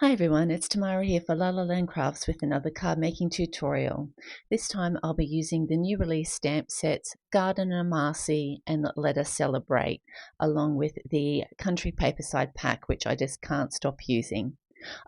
Hi everyone, it's Tamara here for lalalandcrafts with another card making tutorial. This time I'll be using the new release stamp sets Gardener Marci and Lettuce Celebrate, along with the country paper side pack, which I just can't stop using.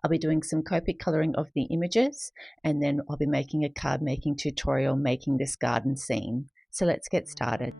I'll be doing some Copic colouring of the images, and then I'll be making a card making tutorial making this garden scene. So let's get started.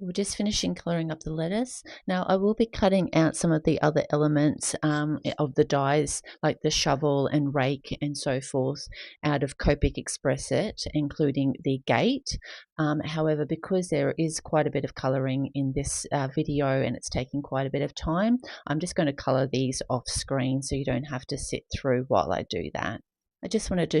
We're just finishing colouring up the lettuce. Now I will be cutting out some of the other elements of the dies, like the shovel and rake and so forth, out of Copic Express It, including the gate. However, because there is quite a bit of colouring in this video and it's taking quite a bit of time, I'm just going to colour these off screen so you don't have to sit through while I do that. I just wanted to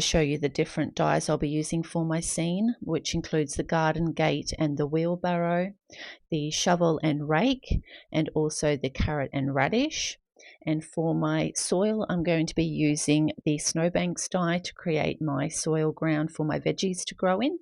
show you the different dies I'll be using for my scene, which includes the garden gate and the wheelbarrow, the shovel and rake, and also the carrot and radish. And for my soil, I'm going to be using the snowbanks die to create my soil ground for my veggies to grow in.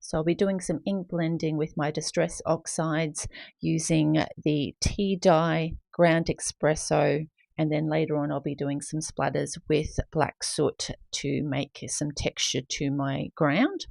So I'll be doing some ink blending with my Distress Oxides using the tea dye, ground espresso, and then later on I'll be doing some splatters with black soot to make some texture to my ground.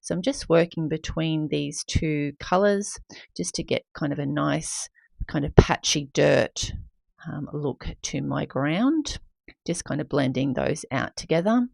So I'm just working between these two colours just to get kind of a nice kind of patchy dirt look to my ground, just kind of blending those out together.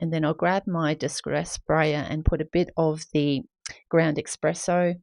And then I'll grab my Distress sprayer and put a bit of the ground espresso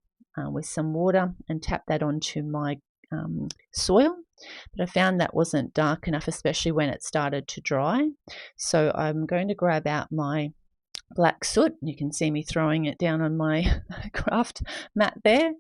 with some water and tap that onto my soil. But I found that wasn't dark enough, especially when it started to dry. So I'm going to grab out my black soot. You can see me throwing it down on my craft mat there.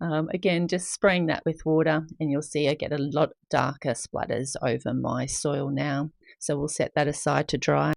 Again, just spraying that with water, and you'll see I get a lot darker splatters over my soil now. So we'll set that aside to dry.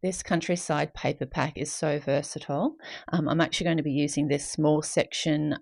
This countryside paper pack is so versatile. I'm actually going to be using this small section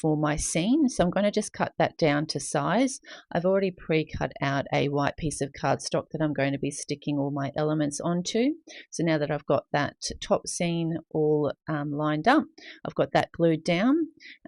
for my scene, so I'm going to just cut that down to size. I've already pre-cut out a white piece of cardstock that I'm going to be sticking all my elements onto. So now that I've got that top scene all lined up, I've got that glued down.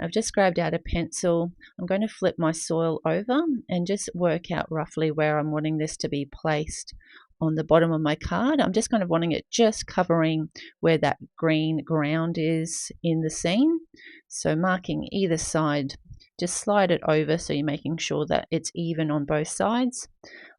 I've just grabbed out a pencil. I'm going to flip my soil over and just work out roughly where I'm wanting this to be placed on the bottom of my card. I'm just kind of wanting it just covering where that green ground is in the scene. So marking either side, just slide it over so you're making sure that it's even on both sides.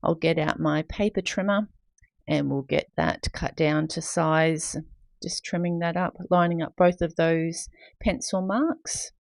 I'll get out my paper trimmer and we'll get that cut down to size, just trimming that up, lining up both of those pencil marks.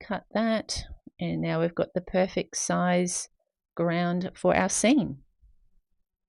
Cut that, and now we've got the perfect size ground for our scene.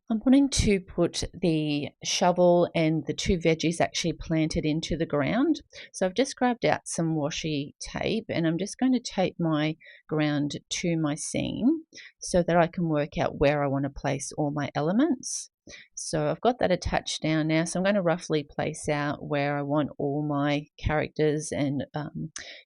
I'm wanting to put the shovel and the two veggies actually planted into the ground. So I've just grabbed out some washi tape and I'm just going to tape my ground to my scene so that I can work out where I want to place all my elements. So I've got that attached down now, so I'm going to roughly place out where I want all my characters and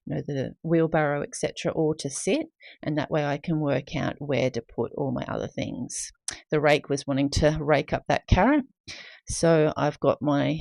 the wheelbarrow, etc., all to sit, and that way I can work out where to put all my other things. The rake was wanting to rake up that carrot, so I've got my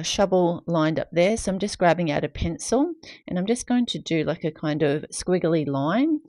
shovel lined up there, so I'm just grabbing out a pencil and I'm just going to do like a kind of squiggly line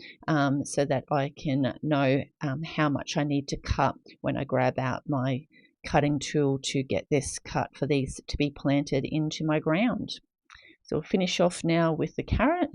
so that I can know how much I need to cut when I grab out my cutting tool to get this cut for these to be planted into my ground. So I'll finish off now with the carrot.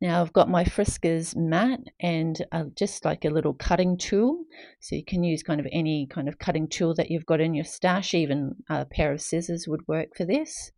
Now I've got my Friskers mat and just like a little cutting tool, so you can use kind of any kind of cutting tool that you've got in your stash. Even a pair of scissors would work for this.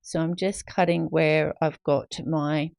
So I'm just cutting where I've got my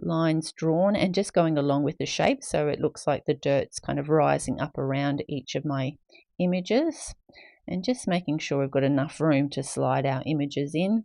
lines drawn and just going along with the shape, so it looks like the dirt's kind of rising up around each of my images, and just making sure we've got enough room to slide our images in.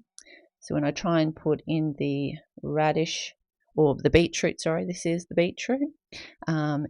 So when I try and put in the radish, or the beetroot, sorry, this is the beetroot,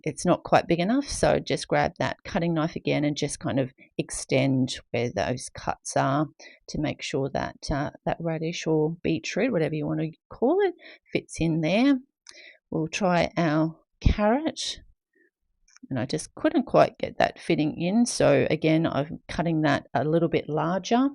it's not quite big enough, so just grab that cutting knife again and just kind of extend where those cuts are to make sure that that radish or beetroot, whatever you want to call it, fits in there. We'll try our carrot, and I just couldn't quite get that fitting in, so again I'm cutting that a little bit larger.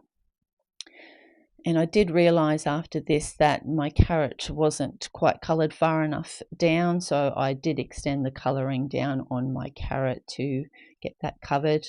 And I did realise after this that my carrot wasn't quite coloured far enough down, so I did extend the colouring down on my carrot to get that covered.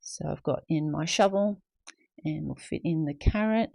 So I've got in my shovel and we'll fit in the carrot,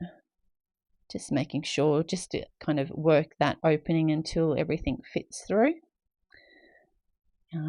just making sure just to kind of work that opening until everything fits through.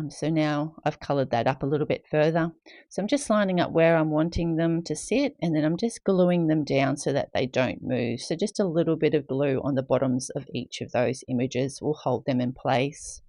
So now I've coloured that up a little bit further. So I'm just lining up where I'm wanting them to sit, and then I'm just gluing them down so that they don't move. So just a little bit of glue on the bottoms of each of those images will hold them in place.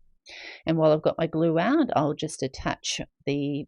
And while I've got my glue out, I'll just attach the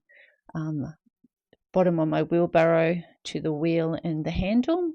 bottom of my wheelbarrow to the wheel and the handle,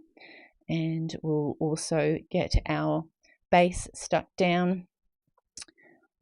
and we'll also get our base stuck down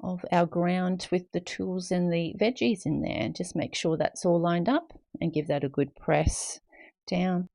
of our ground with the tools and the veggies in there, and just make sure that's all lined up and give that a good press down.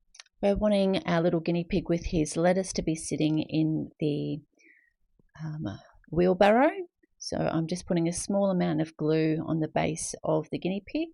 We're wanting our little guinea pig with his lettuce to be sitting in the wheelbarrow, so I'm just putting a small amount of glue on the base of the guinea pig,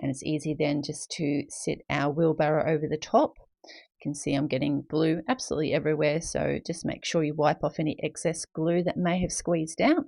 and it's easy then just to sit our wheelbarrow over the top. You can see I'm getting glue absolutely everywhere, so just make sure you wipe off any excess glue that may have squeezed out.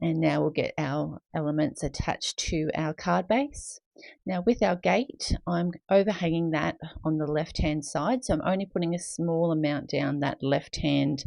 And now we'll get our elements attached to our card base. Now with our gate, I'm overhanging that on the left hand side, so I'm only putting a small amount down that left hand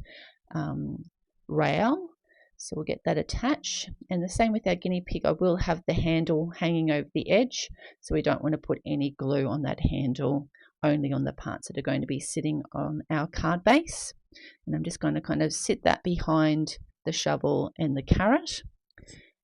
rail. So we'll get that attached, and the same with our guinea pig. I will have the handle hanging over the edge, so we don't want to put any glue on that handle, only on the parts that are going to be sitting on our card base. And I'm just going to kind of sit that behind the shovel and the carrot,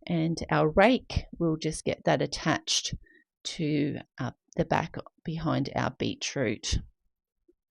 and our rake, we'll just get that attached to the back behind our beetroot.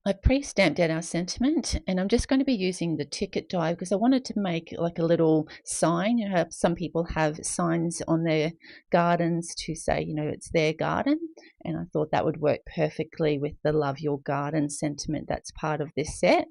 I've pre-stamped out our sentiment, and I'm just going to be using the ticket die because I wanted to make like a little sign. You know, some people have signs on their gardens to say, you know, it's their garden, and I thought that would work perfectly with the Love Your Garden sentiment that's part of this set.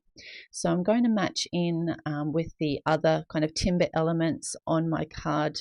So I'm going to match in with the other kind of timber elements on my card.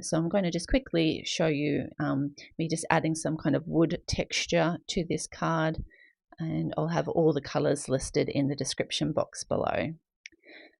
So I'm going to just quickly show you me just adding some kind of wood texture to this card, and I'll have all the colours listed in the description box below.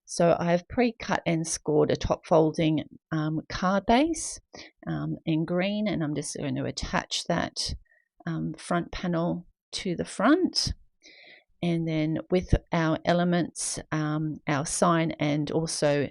So I've pre-cut and scored a top folding card base in green, and I'm just going to attach that front panel to the front. And then with our elements, our sign, and also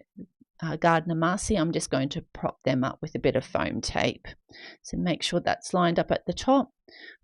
Gardener Marci, I'm just going to prop them up with a bit of foam tape. So make sure that's lined up at the top.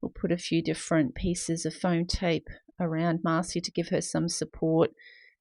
We'll put a few different pieces of foam tape around Marci to give her some support,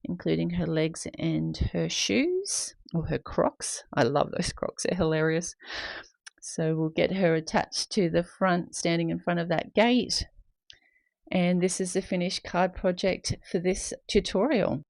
including her legs and her shoes, or her Crocs. I love those Crocs, they're hilarious. So we'll get her attached to the front, standing in front of that gate. And this is the finished card project for this tutorial.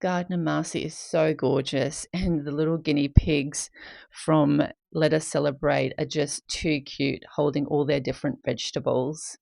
Gardener Marci is so gorgeous, and the little guinea pigs from Lettuce Celebrate are just too cute, holding all their different vegetables.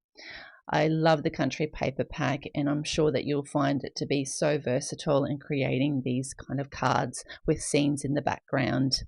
I love the country paper pack, and I'm sure that you'll find it to be so versatile in creating these kind of cards with scenes in the background.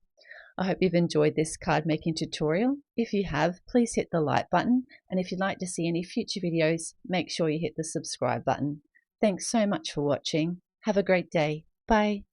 I hope you've enjoyed this card making tutorial. If you have, please hit the like button, and if you'd like to see any future videos, make sure you hit the subscribe button. Thanks so much for watching. Have a great day. Bye.